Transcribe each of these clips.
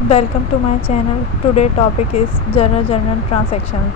Welcome to my channel. Today topic is general transaction.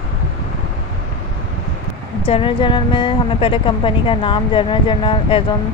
General में हमें पहले company का नाम जनरल एज ऑन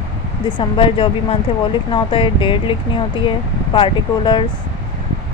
दिसंबर जो भी मंथ है वो लिखना होता है, डेट लिखनी होती है, पार्टिकुलर्स,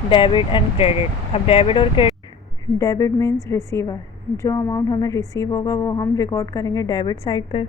डेबिट एंड क्रेडिट। अब डेबिट और क्रेडिट, डेबिट मीन्स रिसीवर, जो अमाउंट हमें रिसीव होगा वो हम रिकॉर्ड करेंगे डेबिट साइड पर,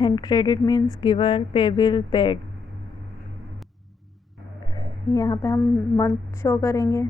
एंड क्रेडिट मीन्स गिवर, पे बिल, पेड। यहाँ पे हम मंथ शो करेंगे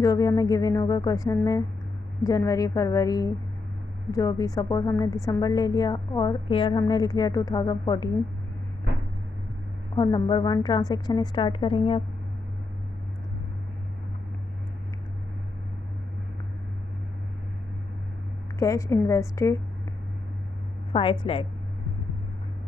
जो भी हमें गिवन होगा क्वेश्चन में, जनवरी, फरवरी, जो भी। सपोज़ हमने दिसंबर ले लिया और ईयर हमने लिख लिया 2014, और नंबर 1 ट्रांजैक्शन स्टार्ट करेंगे अब। Cash invested 5 lakh.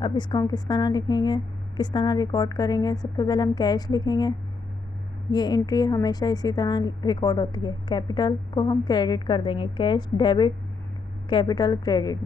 अब इसको हम किस तरह लिखेंगे, किस तरह रिकॉर्ड करेंगे? सबसे पहले हम कैश लिखेंगे। ये एंट्री हमेशा इसी तरह रिकॉर्ड होती है। कैपिटल को हम क्रेडिट कर देंगे, cash debit, capital credit.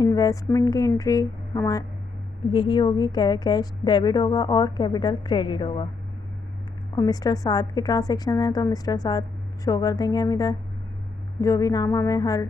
Investment की एंट्री हमारी यही होगी, कैश डेबिट होगा और कैपिटल क्रेडिट होगा। और मिस्टर साद की ट्रांसैक्शन है तो मिस्टर साद शो कर देंगे हम इधर। जो भी नाम हमें हर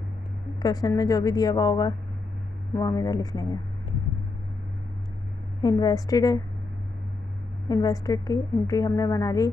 क्वेश्चन में जो भी दिया हुआ होगा वो हम इधर लिख लेंगे। इन्वेस्टेड है, इन्वेस्टेड की एंट्री हमने बना ली,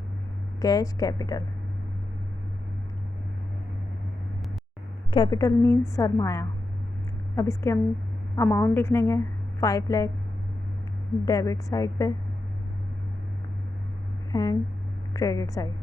कैश कैपिटल। कैपिटल मीन्स सरमाया। अब इसके हम अमाउंट लिख लेंगे 5 लाख डेबिट साइड पे एंड क्रेडिट साइड।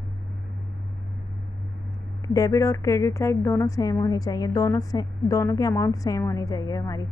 डेबिट और क्रेडिट साइड दोनों सेम होनी चाहिए, दोनों की अमाउंट सेम होनी चाहिए हमारी।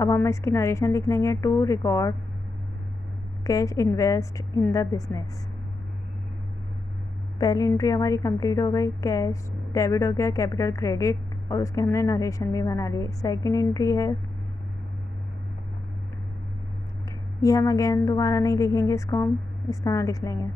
अब हम इसकी नरेशन लिख लेंगे, to record cash invest in the business. पहली एंट्री हमारी कंप्लीट हो गई, कैश डेबिट हो गया, कैपिटल क्रेडिट, और उसके हमने नरेशन भी बना ली। सेकंड एंट्री है, ये हम अगेन दोबारा नहीं लिखेंगे, इसको हम इस तरह लिख लेंगे।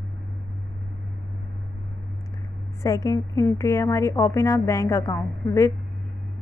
सेकंड एंट्री है हमारी, open a bank account with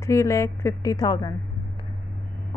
3,50,000।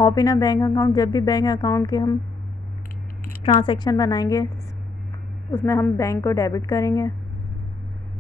Open a bank account, जब भी बैंक अकाउंट के हम ट्रांसैक्शन बनाएंगे उसमें हम बैंक को डेबिट करेंगे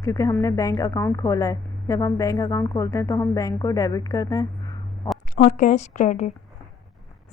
क्योंकि हमने बैंक अकाउंट खोला है। जब हम बैंक अकाउंट खोलते हैं तो हम बैंक को डेबिट करते हैं और कैश क्रेडिट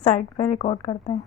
साइड पे रिकॉर्ड करते हैं।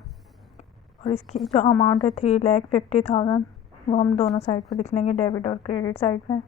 और इसकी जो अमाउंट है 3,50,000 वो हम दोनों साइड पे लिख लेंगे, डेबिट और क्रेडिट साइड पे।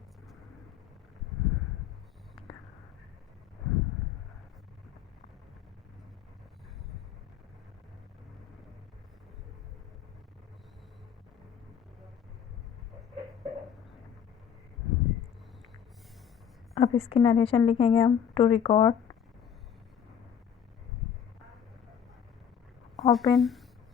अब इसकी नरेशन लिखेंगे हम, to record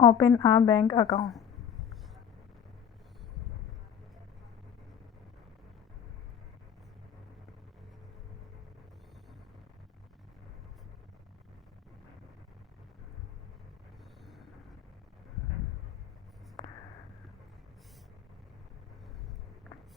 open a bank account.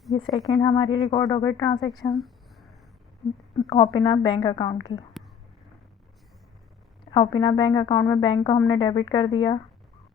ये सेकंड हमारी रिकॉर्ड हो गई transaction open a bank account की। ओपन अ बैंक अकाउंट में बैंक को हमने डेबिट कर दिया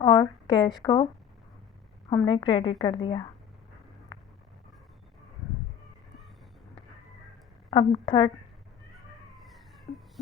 और कैश को हमने क्रेडिट कर दिया। अब थर्ड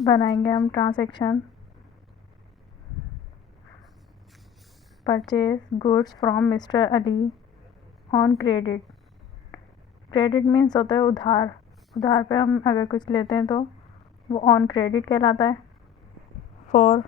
बनाएंगे हम transaction, purchase goods from mister Ali on credit. Credit means होता है उधार, उधार पे हम अगर कुछ लेते हैं तो वो ऑन क्रेडिट कहलाता है। फॉर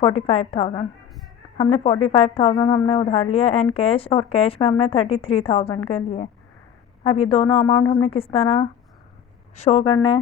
45,000 हमने 45,000 हमने उधार लिया एंड कैश, और कैश में हमने 33,000 के लिए। अब ये दोनों अमाउंट हमने किस तरह शो करने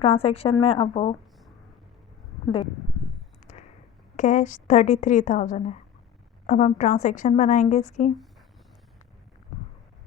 ट्रांसैक्शन में, अब वो देख। कैश 33,000 है। अब हम ट्रांसैक्शन बनाएंगे इसकी।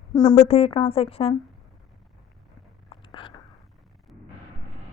Number 3 transaction,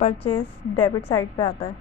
purchase debit side पे आता है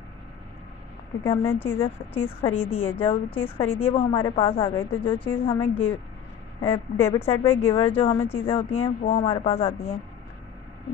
क्योंकि हमने चीज़ ख़रीदी है। जब चीज़ ख़रीदी है वो हमारे पास आ गई, तो जो चीज़ हमें डेबिट साइड पे गिवर जो हमें चीज़ें होती हैं वो हमारे पास आती हैं।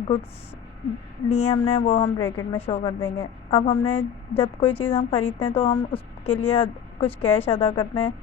गुड्स लिए हमने वो हम ब्रैकेट में शो कर देंगे। अब हमने जब कोई चीज़ हम ख़रीदते हैं तो हम उसके लिए कुछ कैश अदा करते हैं,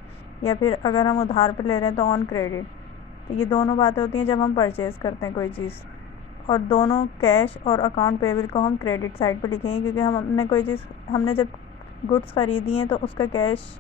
या फिर अगर हम उधार पे ले रहे हैं तो ऑन क्रेडिट। तो ये दोनों बातें होती हैं जब हम परचेज़ करते हैं कोई चीज़, और दोनों कैश और अकाउंट पेबल को हम क्रेडिट साइड पे लिखेंगे, क्योंकि हमने कोई चीज़ हमने जब गुड्स ख़रीदी हैं तो उसका कैश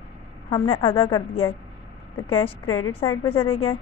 हमने अदा कर दिया है, तो कैश क्रेडिट साइड पे चले गया।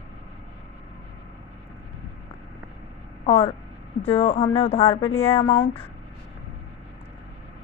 और जो हमने उधार पे लिया है अमाउंट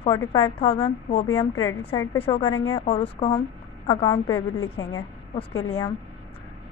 45,000, वो भी हम क्रेडिट साइड पे शो करेंगे और उसको हम अकाउंट पेबल लिखेंगे। उसके लिए हम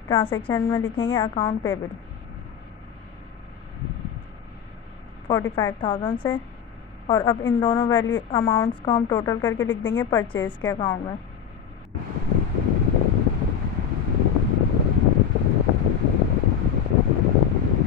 ट्रांजैक्शन में लिखेंगे अकाउंट पेबल 45,000 से। और अब इन दोनों वैल्यू अमाउंट्स को हम टोटल करके लिख देंगे परचेज़ के अकाउंट में।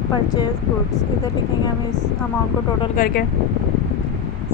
परचेज गुड्स इधर लिखेंगे हम इस अमाउंट को टोटल करके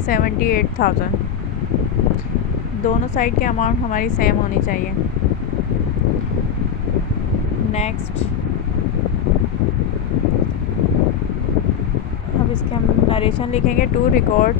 78,000। दोनों साइड के अमाउंट हमारी सेम होनी चाहिए। नेक्स्ट, अब इसके हम नरेशन लिखेंगे to record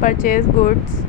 purchase goods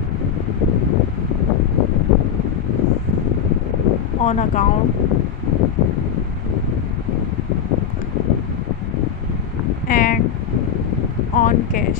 on account and on cash.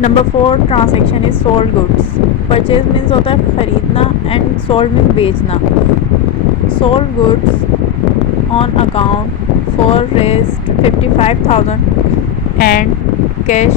Number 4 transaction is sold goods. Purchase means होता है ख़रीदना एंड सोल्ड मीन्स बेचना। Sold goods on account for rest 55,000 and cash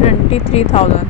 23,000।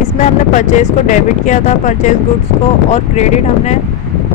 इसमें हमने परचेज़ को डेबिट किया था, परचेज गुड्स को, और क्रेडिट हमने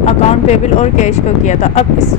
अकाउंट पेबल और कैश को किया था। अब इस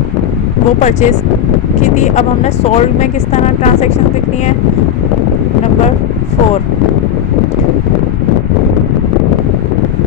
वो परचेज़ की थी, अब हमने सोल्ड में किस तरह ट्रांजैक्शन लिखनी है। नंबर 4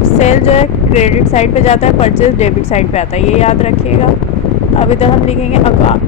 सेल जो है क्रेडिट साइड पे जाता है, परचेज डेबिट साइड पे आता है, ये याद रखिएगा। अब इधर हम लिखेंगे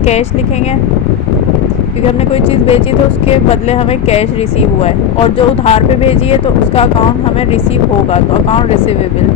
कैश लिखेंगे, क्योंकि हमने कोई चीज़ बेची तो उसके बदले हमें कैश रिसीव हुआ है, और जो उधार पे भेजी है तो उसका अकाउंट हमें रिसीव होगा, तो अकाउंट रिसीवेबल।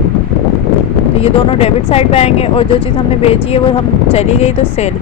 तो ये दोनों डेबिट साइड पे आएंगे, और जो चीज़ हमने बेची है वो हम चली गई तो सेल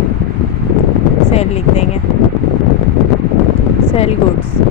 लिख देंगे, सेल गुड्स।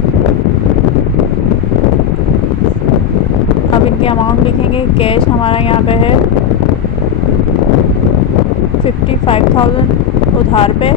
अब इनके अमाउंट लिखेंगे। कैश हमारा यहाँ पे है 55,000 उधार पे।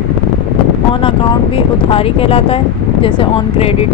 ऑन अकाउंट भी उधार ही कहलाता है, जैसे ऑन क्रेडिट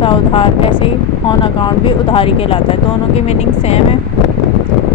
था उधार, ऐसे ही ऑन अकाउंट भी उधार ही कहलाता है। दोनों की मीनिंग सेम है।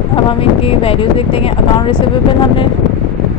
अब हम इनकी वैल्यूज़ लिख देंगे। अकाउंट रिसीवेबल हमने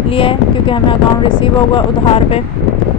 लिया है क्योंकि हमें अकाउंट रिसीव होगा उधार पे,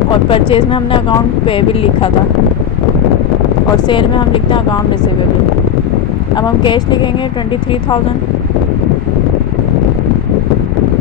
और परचेज़ में हमने अकाउंट पेबल लिखा था, और सेल में हम लिखते हैं अकाउंट रिसीवेबल। अब हम कैश लिखेंगे 23,000,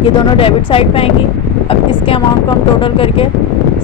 ये दोनों डेबिट साइड पे आएंगी। अब इसके अमाउंट को हम टोटल करके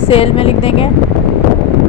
सेल में लिख देंगे,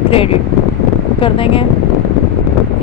क्रेडिट कर देंगे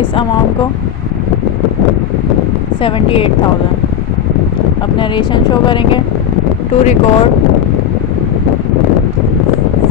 इस अमाउंट को 78,000। अब नरेशन शो करेंगे to record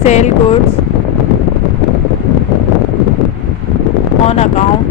sale goods on account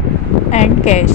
and cash.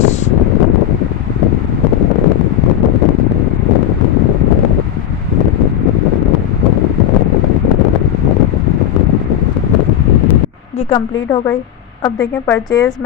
ये कंप्लीट हो गई। अब देखें परचेज़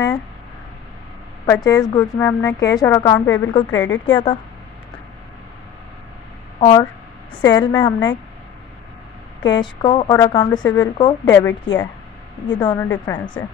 गुड्स में हमने कैश और अकाउंट पेबल को क्रेडिट किया था, और सेल में हमने कैश को और अकाउंट रिसीवेबल को डेबिट किया है। ये दोनों डिफरेंस है।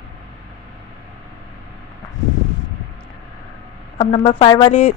अब नंबर 5 वाली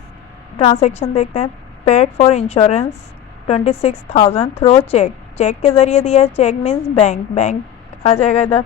ट्रांजैक्शन देखते हैं। Paid for insurance 26,000 through cheque. Cheque के ज़रिए दिया है, चेक मीन्स बैंक आ जाएगा इधर।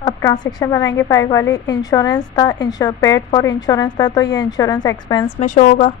अब ट्रांजैक्शन बनाएंगे 5 वाली। इंश्योरेंस था, पेड फॉर इंश्योरेंस था, तो ये इंश्योरेंस एक्सपेंस में शो होगा।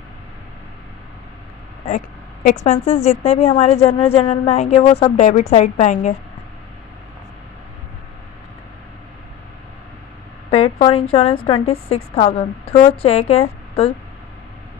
एक्सपेंसेस जितने भी हमारे जनरल में आएंगे वो सब डेबिट साइड पे आएंगे। Paid for insurance 26,000 through cheque है, तो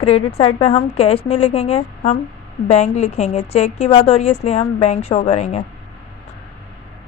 क्रेडिट साइड पे हम कैश नहीं लिखेंगे, हम बैंक लिखेंगे। चेक की बात हो रही है इसलिए हम बैंक शो करेंगे।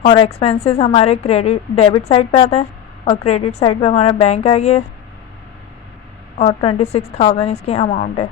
और एक्सपेंसेस हमारे डेबिट साइड पे आता है, और क्रेडिट साइड पे हमारा बैंक आ गया, और 26,000 इसकी अमाउंट है।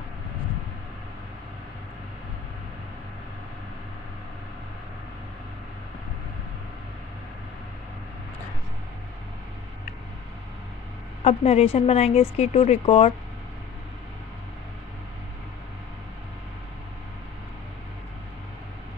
अब नरेशन बनाएंगे इसकी to record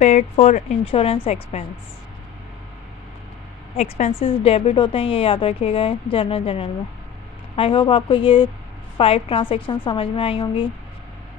paid for insurance expenses debit होते हैं, ये याद रखिएगा जनरल में। आई होप आपको ये 5 ट्रांजैक्शन समझ में आई होंगी।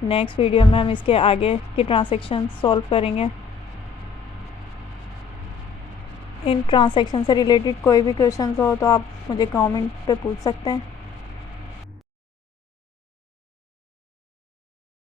नेक्स्ट वीडियो में हम इसके आगे की ट्रांजैक्शन सॉल्व करेंगे। इन ट्रांजैक्शन से रिलेटेड कोई भी क्वेश्चंस हो तो आप मुझे कमेंट पे पूछ सकते हैं।